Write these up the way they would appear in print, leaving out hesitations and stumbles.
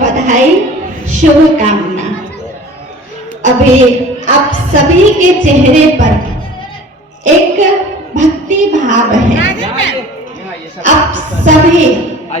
बधाई, शुभकामना। अभी आप सभी के चेहरे पर एक भक्ति भाव है। आप सभी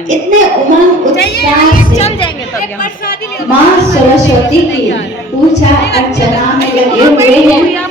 इतने उमंग उत्साह से माँ सरस्वती की पूजा अर्चना में लगे हुए हैं।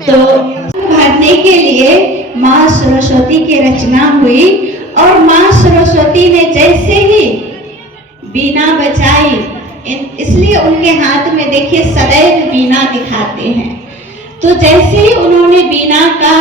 तो भरने के लिए माँ सरस्वती की रचना हुई और माँ सरस्वती ने जैसे ही बीना बजाई, इसलिए उनके हाथ में देखिए सदैव बीना दिखाते हैं। तो जैसे ही उन्होंने बीना का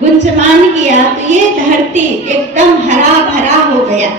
गुंजमान किया तो ये धरती एकदम हरा भरा हो गया।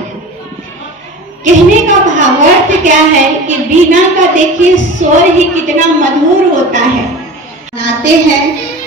कहने का भावार्थ क्या है कि बीना का देखिए स्वर ही कितना मधुर होता है। आते हैं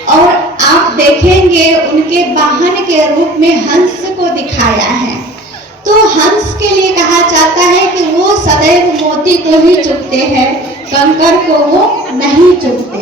और आप देखेंगे उनके वाहन के रूप में हंस को दिखाया है। तो हंस के लिए कहा जाता है कि वो सदैव मोती को ही चुभते हैं, कंकर को वो नहीं चुभते।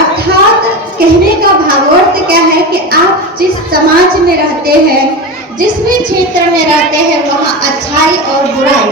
अर्थात कहने का भावार्थ क्या है कि आप जिस समाज में रहते हैं, जिस भी क्षेत्र में रहते हैं, वहाँ अच्छाई और बुराई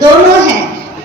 दोनों है,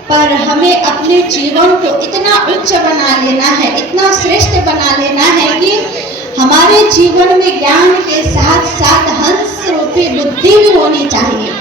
पर हमें अपने जीवन को इतना उच्च बना लेना है, इतना श्रेष्ठ बना लेना है कि हमारे जीवन में ज्ञान के साथ साथ हंस रूपी बुद्धि भी होनी चाहिए।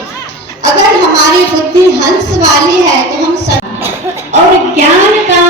अगर हमारी बुद्धि हंस वाली है तो हम सब और ज्ञान का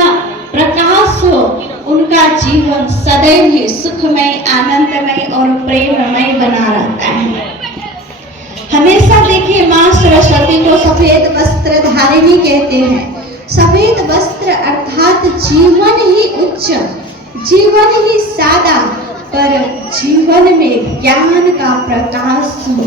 प्रकाश हो, उनका जीवन सदैव ही सुखमय, आनंदमय और प्रेममय बना रहता है। हमेशा देखिए माँ सरस्वती को सफेद वस्त्र धारिणी कहते हैं। सफेद वस्त्र अर्थात जीवन ही उच्च, जीवन ही सादा, पर जीवन में ज्ञान का प्रकाश हो।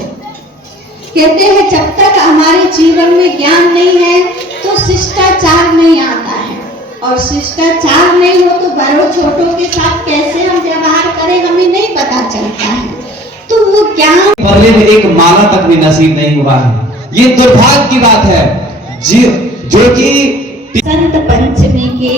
कहते हैं जब तक हमारे जीवन में ज्ञान नहीं है तो शिष्टाचार नहीं आता है, और शिष्टाचार नहीं हो तो बड़ों छोटों के साथ कैसे हम व्यवहार करें हमें नहीं पता चलता है। तो वो ज्ञान पहले में एक माला तक भी नसीब नहीं हुआ है। ये दुर्भाग्य की बात है जो कि संत पंचमी की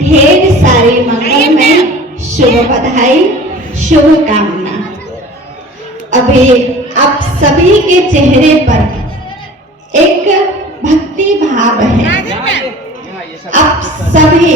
ढेर सारी मंगलमय शुभ बधाई, शुभकामना। अभी आप सभी के चेहरे पर एक भक्ति भाव है। आप सभी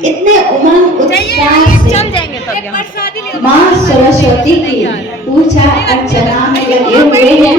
इतने उमंग उत्साह से माँ सरस्वती की पूजा अर्चना में लगे हुए हैं।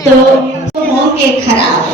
तो होंगे खराब,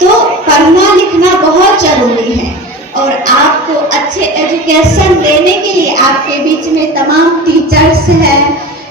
तो पढ़ना लिखना बहुत जरूरी है, और आपको अच्छे एजुकेशन देने के लिए आपके बीच में तमाम टीचर्स हैं।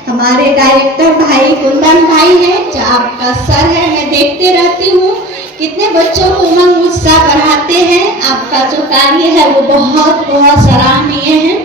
हमारे डायरेक्टर भाई कुंदन भाई हैं, जो आपका सर है, मैं देखते रहती हूँ कितने बच्चों को उमंग उत्साह बढ़ाते हैं। आपका जो कार्य है वो बहुत बहुत सराहनीय है।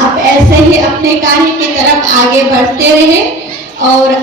आप ऐसे ही अपने कार्य की तरफ आगे बढ़ते रहें, और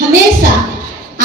हमेशा,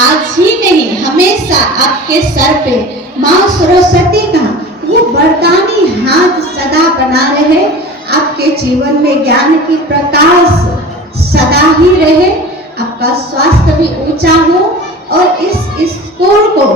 आज ही नहीं हमेशा आपके सर पे माँ सरस्वती का वो वरदानी हाथ सदा बना रहे। आपके जीवन में ज्ञान की प्रकाश सदा ही रहे, आपका स्वास्थ्य भी ऊंचा हो, और इस स्कूल को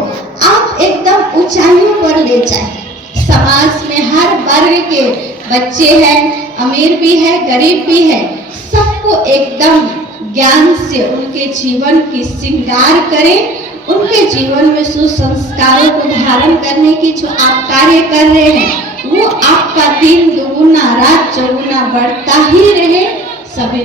आप एकदम ऊंचाइयों पर ले जाएं। समाज में हर वर्ग के बच्चे हैं, अमीर भी है, गरीब भी है, सबको एकदम ज्ञान से उनके जीवन की श्रृंगार करें। उनके जीवन में सुसंस्कारों को धारण करने की जो आप कार्य कर रहे हैं, वो आपका दिन दुगुना रात चौगुना बढ़ता ही रहे। सभी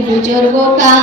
बुजुर्गों का,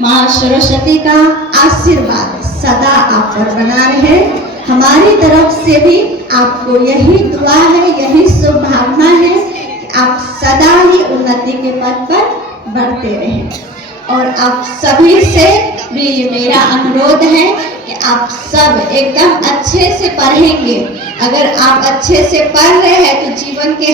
माँ सरस्वती का आशीर्वाद सदा आप पर बना रहे। हमारी तरफ से भी आपको यही दुआ है, यही शुभकामना है कि आप सदा ही उन्नति के पथ पर बढ़ते रहें। और आप सभी से भी ये मेरा अनुरोध है कि आप सब एकदम अच्छे से पढ़ेंगे। अगर आप अच्छे से पढ़ रहे हैं तो जीवन के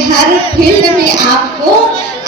हर फील्ड में आपको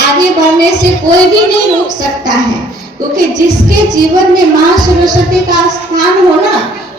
आगे बढ़ने से कोई भी नहीं रोक सकता है, क्योंकि जिसके जीवन में माँ सरस्वती का स्थान हो ना,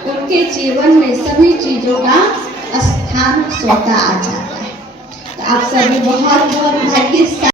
उनके जीवन में सभी चीजों का स्थान स्वतः आ जाता है। तो आप सभी बहुत बहुत भाग्यशाली।